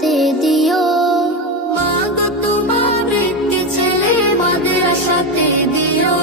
সাথে দিও। মা গো তোমার একটি ছেলে মাদ্রাসাতে দিও।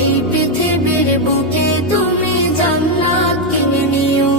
এই পৃথিবীর বুকে তুমি জান্নাত কিনে নিও।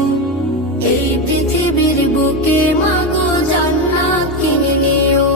এই পৃথিবীর বুকে মা গো জান্নাত কিনে নিও।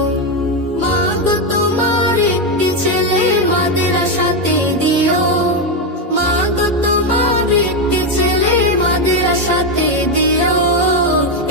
মা গো তোমার একটি ছেলে মাদ্রাসাতে দিও। মা গো তোমার একটি ছেলে মাদ্রাসাতে দিও।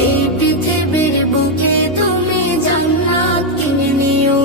এই পৃথিবীর বুকে তুমি জান্নাত কিনে নিও।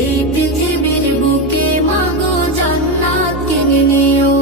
এই পৃথিবীর বুকে মা গো জান্নাত কিনে নিও।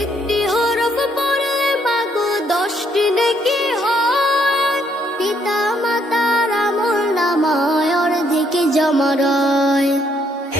একটি হরফ পড়লে মা গো 10টি নেকি হয়। পিতা মাতার আমলনামায় অর্ধেক জমা রয়।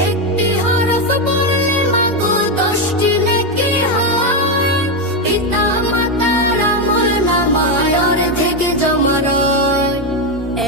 একটি হরফ পড়লে মা গো 10টি নেকি হয়। পিতা মাতার আমলনামায় অর্ধেক জমা রয়।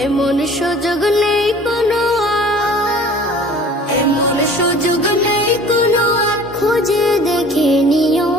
এমন সুযোগ নেই কোনো আর, এমন সুযোগ নেই কোনো আর, খুঁজে দেখে নিও।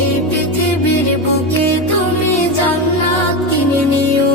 এই পৃথিবীর বুকে তুমি জান্নাত কিনে নিও।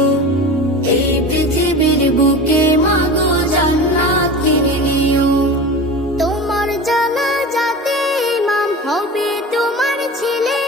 এই পৃথিবীর বুকে মা গো জান্নাত কিনে নিও। তোমার জানাজাতে ইমাম হবে তোমার ছেলে।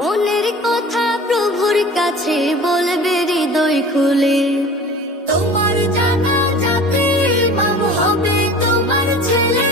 মনের কথা প্রভুর কাছে বলবে হৃদয় খুলে। তোমার জানাজাতে ইমাম হবে তোমার ছেলে।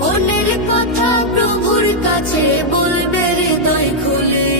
মনের কথা প্রভুর কাছে বলবে হৃদয় খুলে।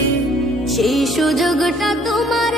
সেই সুযোগটা তোমার